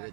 good.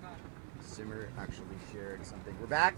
Simmer actually shared something. We're back.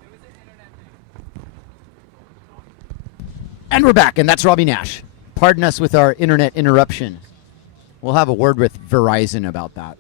And we're back, and that's Robby Nash. Pardon us with our internet interruption. We'll have a word with Verizon about that.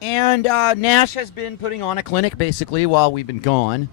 And Nash has been putting on a clinic, basically, while we've been gone.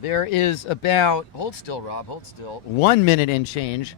There is about, hold still, Rob, hold still, 1 minute and change.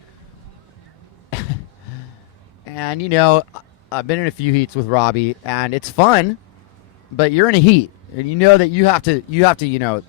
And, you know, I've been in a few heats with Robby, and it's fun, but you're in a heat. And you know that you have to, you know,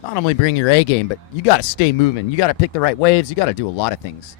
not only bring your A game, but you got to stay moving. You got to pick the right waves. You got to do a lot of things.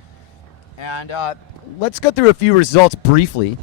And let's go through a few results briefly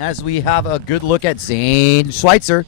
as we have a good look at Zane Schweitzer,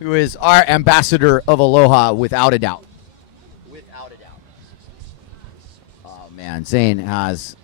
who is our ambassador of Aloha without a doubt. Without a doubt. Oh, man, Zane has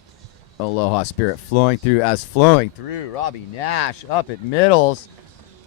Aloha spirit flowing through Robby Nash up at middles.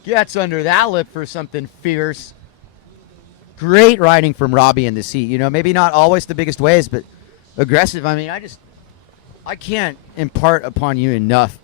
Gets under that lip for something fierce. Great riding from Robby in this heat. You know, maybe not always the biggest waves, but aggressive. I mean, I can't impart upon you enough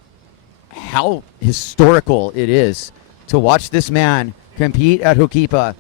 how historical it is to watch this man compete at Hokipa,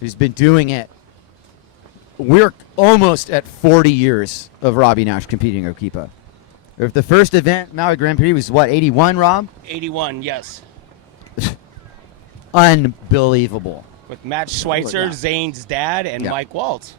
who's been doing it. We're almost at 40 years of Robby Nash competing at Hokipa. If the first event, Maui Grand Prix, was what, 81, Rob? 81, yes. Unbelievable. With Matt Schweitzer, Zane's dad, and Mike Waltz.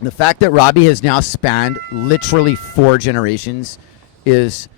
The fact that Robby has now spanned literally 4 generations is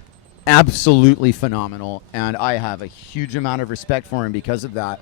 absolutely phenomenal, and I have a huge amount of respect for him because of that.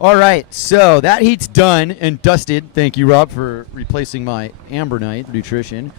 All right, so that heat's done and dusted. Thank you, Rob, for replacing my Amber Night nutrition.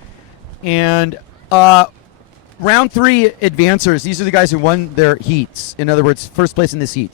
And round 3 advancers, these are the guys who won their heats. In other words, first place in this heat.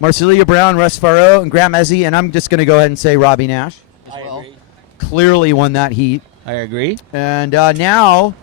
Marcelia Brown, Russ Faro, and Graham Ezzy, and I'm just going to go ahead and say Robby Nash as well. Agree. Clearly won that heat. I agree. And now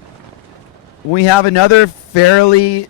we have another fairly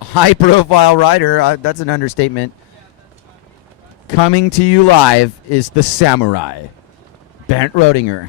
high-profile rider. That's an understatement. Coming to you live is the Samurai, Bernd Rodinger.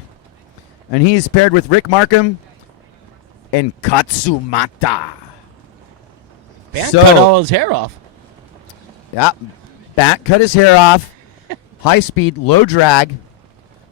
And he's paired with Rick Markham and Katsumata. Bernd cut all his hair off. Yeah, Bat cut his hair off. High speed, low drag.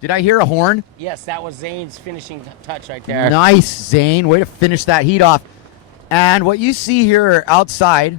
Did I hear a horn? Yes, that was Zane's finishing touch right there. Nice, Zane. Way to finish that heat off. And what you see here outside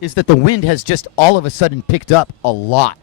is that the wind has just all of a sudden picked up a lot.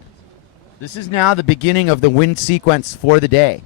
This is now the beginning of the wind sequence for the day.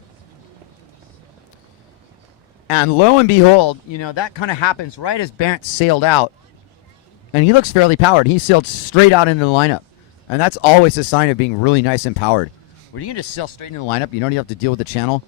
And lo and behold, you know, that kind of happens right as Barrett sailed out. And he looks fairly powered. He sailed straight out into the lineup. And that's always a sign of being really nice and powered. When you can just sail straight into the lineup, you don't even have to deal with the channel.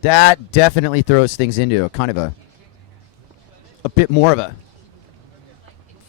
That definitely throws things into a kind of a bit more of a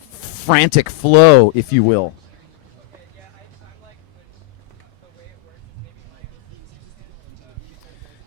frantic flow, if you will.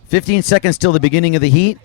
"15 seconds till the beginning of the heat.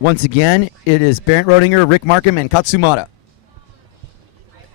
Once again, it is Bernd Rodinger, Rick Markham, and Katsumata.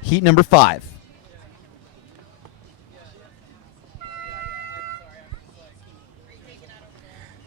Heat number 5.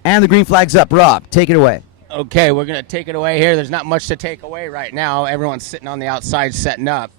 And the green flag's up. Rob, take it away. Okay, we're going to take it away here. There's not much to take away right now. Everyone's sitting on the outside setting up.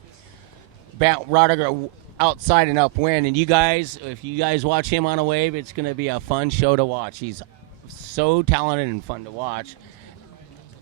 Bernd Rodinger outside and upwind. And you guys, if you guys watch him on a wave, it's going to be a fun show to watch. He's so talented and fun to watch.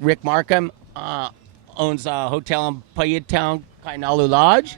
Rick Markham owns a hotel in Paiute Kainalu Lodge.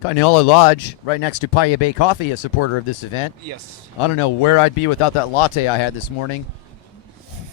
Kainalu Lodge, right next to Paia Bay Coffee, a supporter of this event. Yes. I don't know where I'd be without that latte I had this morning.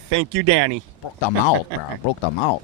Thank you, Danny. Broke them out, bro. Broke them out.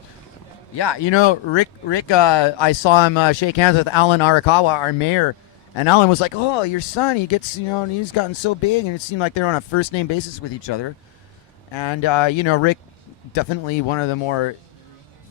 Yeah, you know, Rick. I saw him shake hands with Alan Arakawa, our mayor, and Alan was like, "Oh, your son, he gets, you know, and he's gotten so big," and it seemed like they're on a first name basis with each other. And you know, Rick, definitely one of the more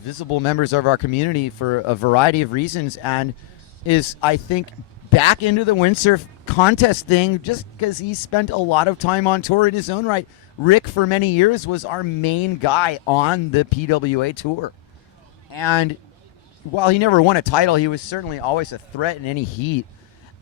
visible members of our community for a variety of reasons, and is, I think, back into the windsurf contest thing just because he spent a lot of time on tour in his own right. Rick, for many years, was our main guy on the PWA tour. And while he never won a title, he was certainly always a threat in any heat.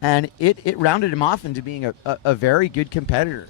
And it rounded him off into being a very good competitor.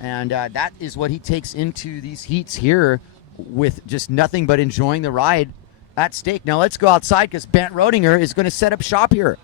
And that is what he takes into these heats here with just nothing but enjoying the ride at stake. Now let's go outside because Bent Rodinger is going to set up shop here.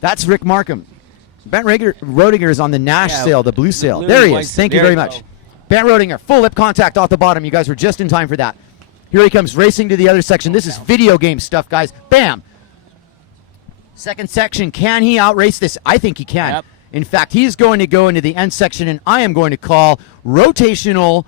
That's Rick Markham. Bent Rodinger is on the Nash sail, the blue sail. There he is. Thank you very much. Bent Rodinger, full lip contact off the bottom. You guys were just in time for that. Here he comes racing to the other section. This is video game stuff, guys. Bam! Second section. Can he outrace this? I think he can. Yep. In fact, he's going to go into the end section, and I am going to call rotational.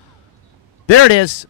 There it is.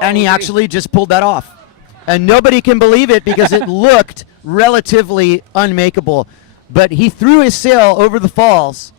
And he actually just pulled that off. And nobody can believe it because it looked relatively unmakeable. But he threw his sail over the falls.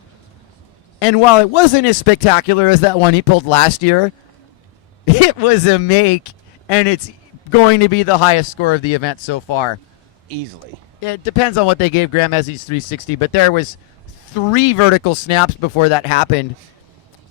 And while it wasn't as spectacular as that one he pulled last year, it was a make, and it's going to be the highest score of the event so far. Easily. It depends on what they gave Graham Ezzy's 360, but there was 3 vertical snaps before that happened.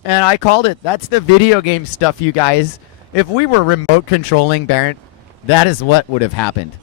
And I called it. That's the video game stuff, you guys. If we were remote controlling Barrett, that is what would have happened.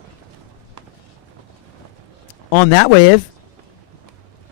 On that wave,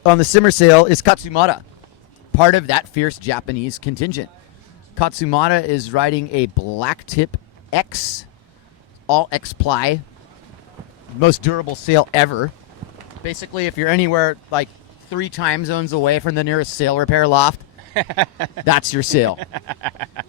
on the simmer sail, is Katsumata, part of that fierce Japanese contingent. Katsumata is riding a black tip X, all X ply, most durable sail ever. Basically, if you're anywhere like 3 time zones away from the nearest sail repair loft, that's your sail.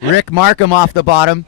Rick Markham off the bottom.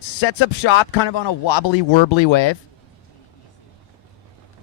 Sets up shop kind of on a wobbly, warbly wave.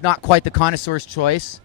Not quite the connoisseur's choice.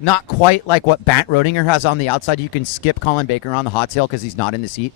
Not quite like what Bent Rodinger has on the outside. You can skip Colin Baker on the hot sail because he's not in the seat.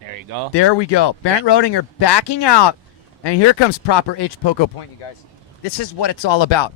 There you go. There we go. Bent Rodinger backing out. And here comes proper H. Poco Point, you guys. This is what it's all about.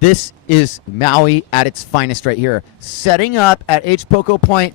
This is Maui at its finest right here. Setting up at H. Poco Point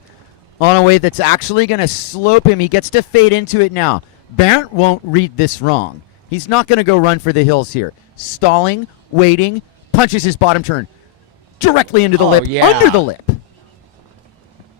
on a wave that's actually going to slope him. He gets to fade into it now. Bent won't read this wrong. He's not going to go run for the hills here. Stalling, waiting, punches his bottom turn directly into the lip, under the lip.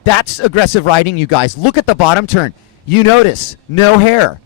That's aggressive riding, you guys. Look at the bottom turn. You notice, no hair.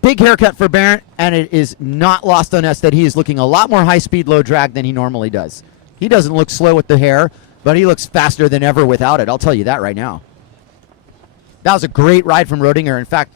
Big haircut for Barrett, and it is not lost on us that he is looking a lot more high-speed, low drag than he normally does. He doesn't look slow with the hair, but he looks faster than ever without it. I'll tell you that right now. That was a great ride from Rodinger. In fact,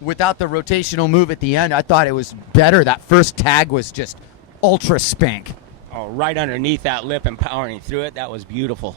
without the rotational move at the end, I thought it was better. That first tag was just ultra spank. Oh, right underneath that lip and powering through it. That was beautiful.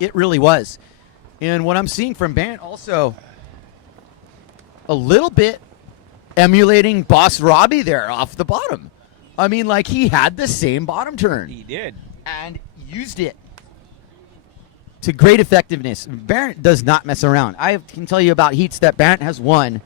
It really was. And what I'm seeing from Bant also, a little bit emulating Boss Robby there off the bottom. I mean, like, he had the same bottom turn. He did. And used it to great effectiveness. Barrett does not mess around. I can tell you about heats that Barrett has won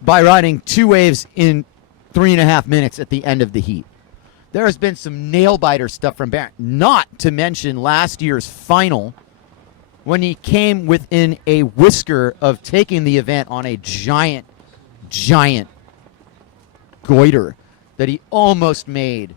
by riding 2 waves in 3.5 minutes at the end of the heat. There has been some nail-biter stuff from Barrett, not to mention last year's final when he came within a whisker of taking the event on a giant goiter that he almost made.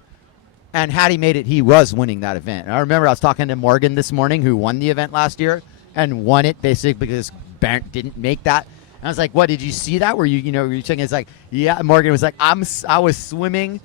And had he made it, he was winning that event. And I remember I was talking to Morgan this morning, who won the event last year and won it basically because Barrett didn't make that. And I was like, "What, did you see that? Were you checking?" It's like, yeah. Morgan was like, I was swimming,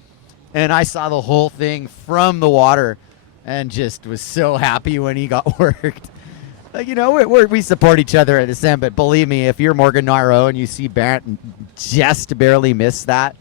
and I saw the whole thing from the water, and just was so happy when he got worked. Like, we support each other at this end, but believe me, if you're Morgan Nairo and you see Barrett just barely miss that,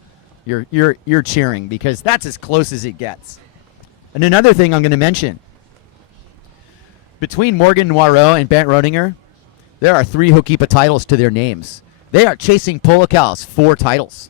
you're cheering because that's as close as it gets. And another thing I'm going to mention, between Morgan Noiro and Bent Rodinger, there are 3 Hokipa titles to their names. They are chasing Polacal's 4 titles.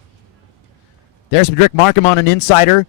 There's Rick Markham on an insider.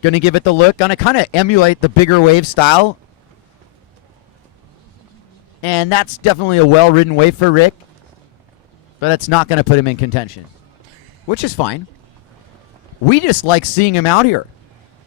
Going to give it the look. Going to kind of emulate the bigger wave style. And that's definitely a well-ridden wave for Rick. But it's not going to put him in contention, which is fine. We just like seeing him out here.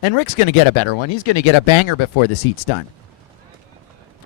And Rick's going to get a better one. He's going to get a banger before this heat's done.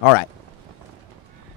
All right.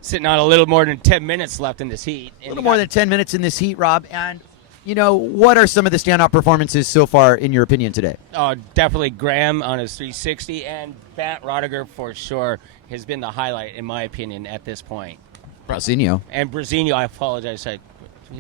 Sitting on a little more than 10 minutes left in this heat. A little more than 10 minutes in this heat, Rob. And, what are some of the standout performances so far, in your opinion, today? Oh, definitely Graham on his 360, and Bent Rodinger, for sure, has been the highlight, in my opinion, at this point. Brasinho. And Brasinho, I apologize. It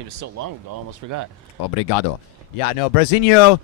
was so long ago, I almost forgot. Obrigado. Yeah, no, Brasinho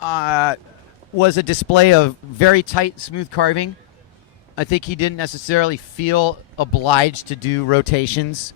was a display of very tight, smooth carving. I think he didn't necessarily feel obliged to do rotations.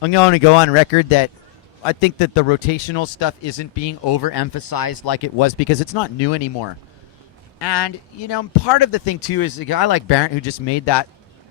I'm going to go on record that I think that the rotational stuff isn't being overemphasized like it was because it's not new anymore. And, you know, part of the thing, too, is a guy like Barrett who just made that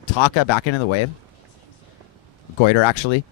Taka back into the wave. Goiter, actually.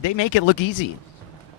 They make it look easy.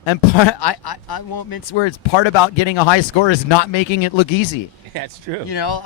And I won't mince words. Part about getting a high score is not making it look easy. That's true. You know,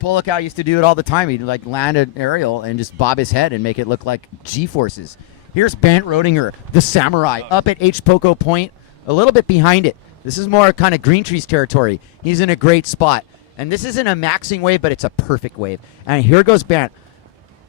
Polikow used to do it all the time. He'd, like, land an aerial and just bob his head and make it look like G-forces. Here's Bant Rodinger, the samurai, up at H-Poco Point, a little bit behind it. This is more kind of Green Trees territory. He's in a great spot. And this isn't a maxing wave, but it's a perfect wave. And here goes Bant.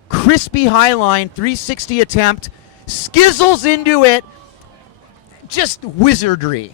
Crispy high line, 360 attempt, skizzles into it. Just wizardry.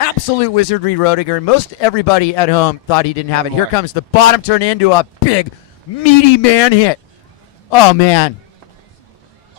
Absolute wizardry, Rodinger. Most everybody at home thought he didn't have it. Here comes the bottom turn into a big, meaty man hit. Oh, man.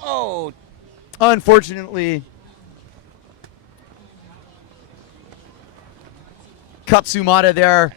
Oh. Unfortunately, Katsumata there.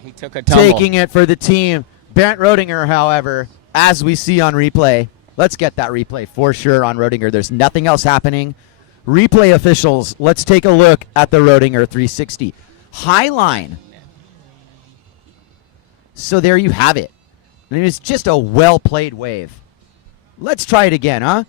He took a tumble. Taking it for the team. Bant Rodinger, however, as we see on replay, let's get that replay for sure on Rodinger. There's nothing else happening. Replay officials, let's take a look at the Rodinger 360. High line. So there you have it. I mean, it's just a well-played wave. Let's try it again, huh?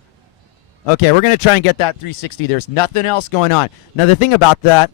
Okay, we're going to try and get that 360. There's nothing else going on. Now, the thing about that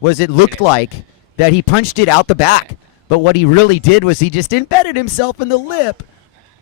was it looked like that he punched it out the back. But what he really did was he just embedded himself in the lip.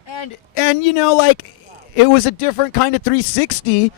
And you know, like, it was a different kind of 360.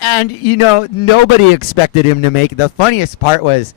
And, you know, nobody expected him to make it. The funniest part was,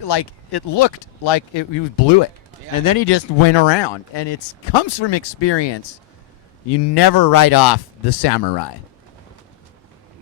like, it looked like he blew it. Yeah. And then he just went around. And it comes from experience. You never write off the samurai.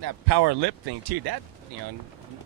That power lip thing, too, that, you know,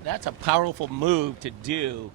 that's a powerful move to do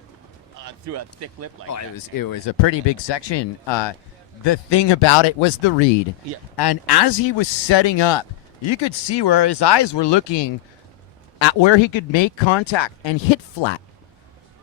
through a thick lip like that. It was a pretty big section. The thing about it was the read. Yeah. And as he was setting up, you could see where his eyes were looking at where he could make contact and hit flat.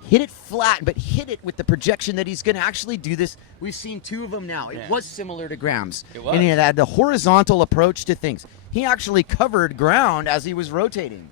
Hit it flat, but hit it with the projection that he's going to actually do this. We've seen two of them now. Yeah. It was similar to Graham's. It was. And he had the horizontal approach to things. He actually covered ground as he was rotating.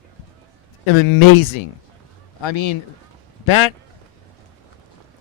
Amazing. I mean, Bant,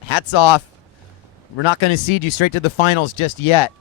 hats off. We're not going to seed you straight to the finals just yet.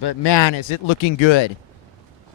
But, man, is it looking good.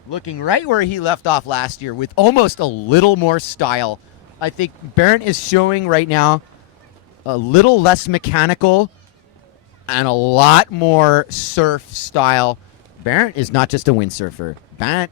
Looking right where he left off last year with almost a little more style. I think Barrett is showing right now a little less mechanical and a lot more surf style. Barrett is not just a windsurfer. Barrett,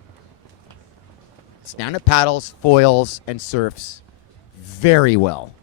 stand-up paddles, foils, and surfs very well.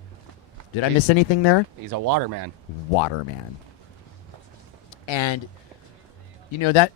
Did I miss anything there? He's a waterman. Waterman. And, you know, that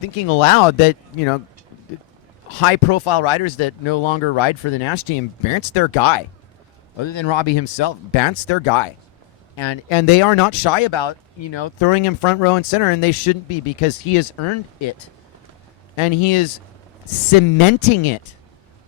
thinking aloud that, you know, high-profile riders that no longer ride for the Nash team, Barrett's their guy. Other than Robby himself, Barrett's their guy. And they are not shy about, you know, throwing him front row and center, and they shouldn't be because he has earned it. And he is cementing it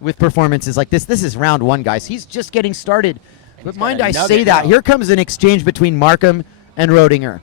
with performances like this. This is round one, guys. He's just getting started. But mind I say that. Here comes an exchange between Markham and Rodinger.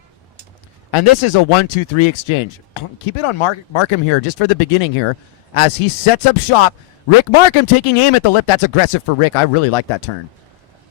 And this is a 1-2-3 exchange. Keep it on Markham here just for the beginning here as he sets up shop. Rick Markham taking aim at the lip. That's aggressive for Rick. I really like that turn.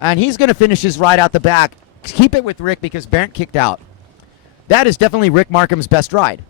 And he's going to finish his ride out the back. Keep it with Rick because Barrett kicked out. That is definitely Rick Markham's best ride.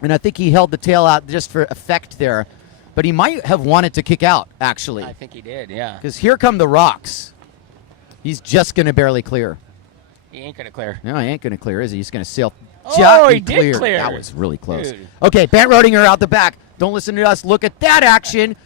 And I think he held the tail out just for effect there. But he might have wanted to kick out, actually. I think he did, yeah. Because here come the rocks. He's just going to barely clear. He ain't going to clear. No, he ain't going to clear, is he? He's going to sail. Oh, he did clear. That was really close. Dude. Okay, Bant Rodinger out the back. Don't listen to us. Look at that action.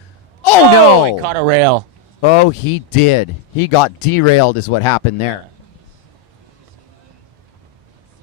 Oh, no. He caught a rail. Oh, he did. He got derailed is what happened there.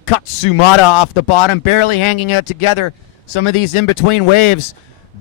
Katsumata off the bottom, barely hanging out together. Some of these in-between waves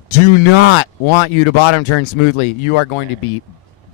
do not want you to bottom turn smoothly. You are going to be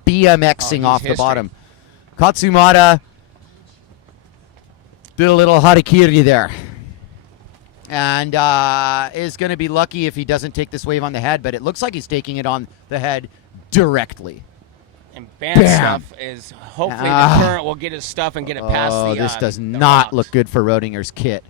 BMXing off the bottom. Katsumata did a little harakiri there. And is going to be lucky if he doesn't take this wave on the head, but it looks like he's taking it on the head directly. And Bam's Bam! stuff is hopefully the current will get his stuff and get it past the. Oh, this does the not rocks. look good for Rodinger's kit.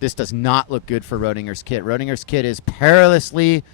This does not look good for Rodinger's kit. Rodinger's kit is perilously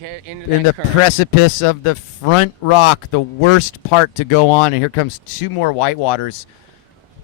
Into in that the current. precipice of the front rock, the worst part to go on. And here comes 2 more whitewaters.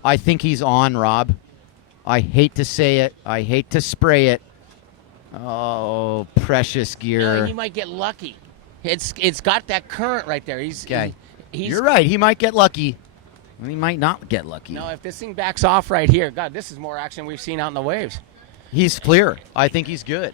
I think he's on, Rob. I hate to say it. I hate to spray it. Oh, precious gear. Yeah, he might get lucky. It's got that current right there. Okay. He's You're right. He might get lucky. He might not get lucky. No, if this thing backs off right here, God, this is more action we've seen out in the waves. He's clear. I think he's good.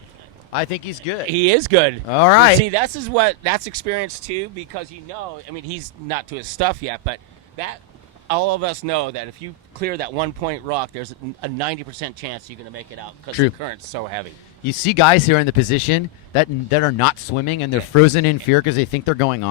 I think he's good. He is good. All right. See, that's experience too, because I mean, he's not to his stuff yet, but that all of us know that if you clear that 1 point rock, there's a 90% chance you're going to make it out because True. the current's so heavy. You see guys here in the position that are not swimming and they're frozen in fear because they think they're going on.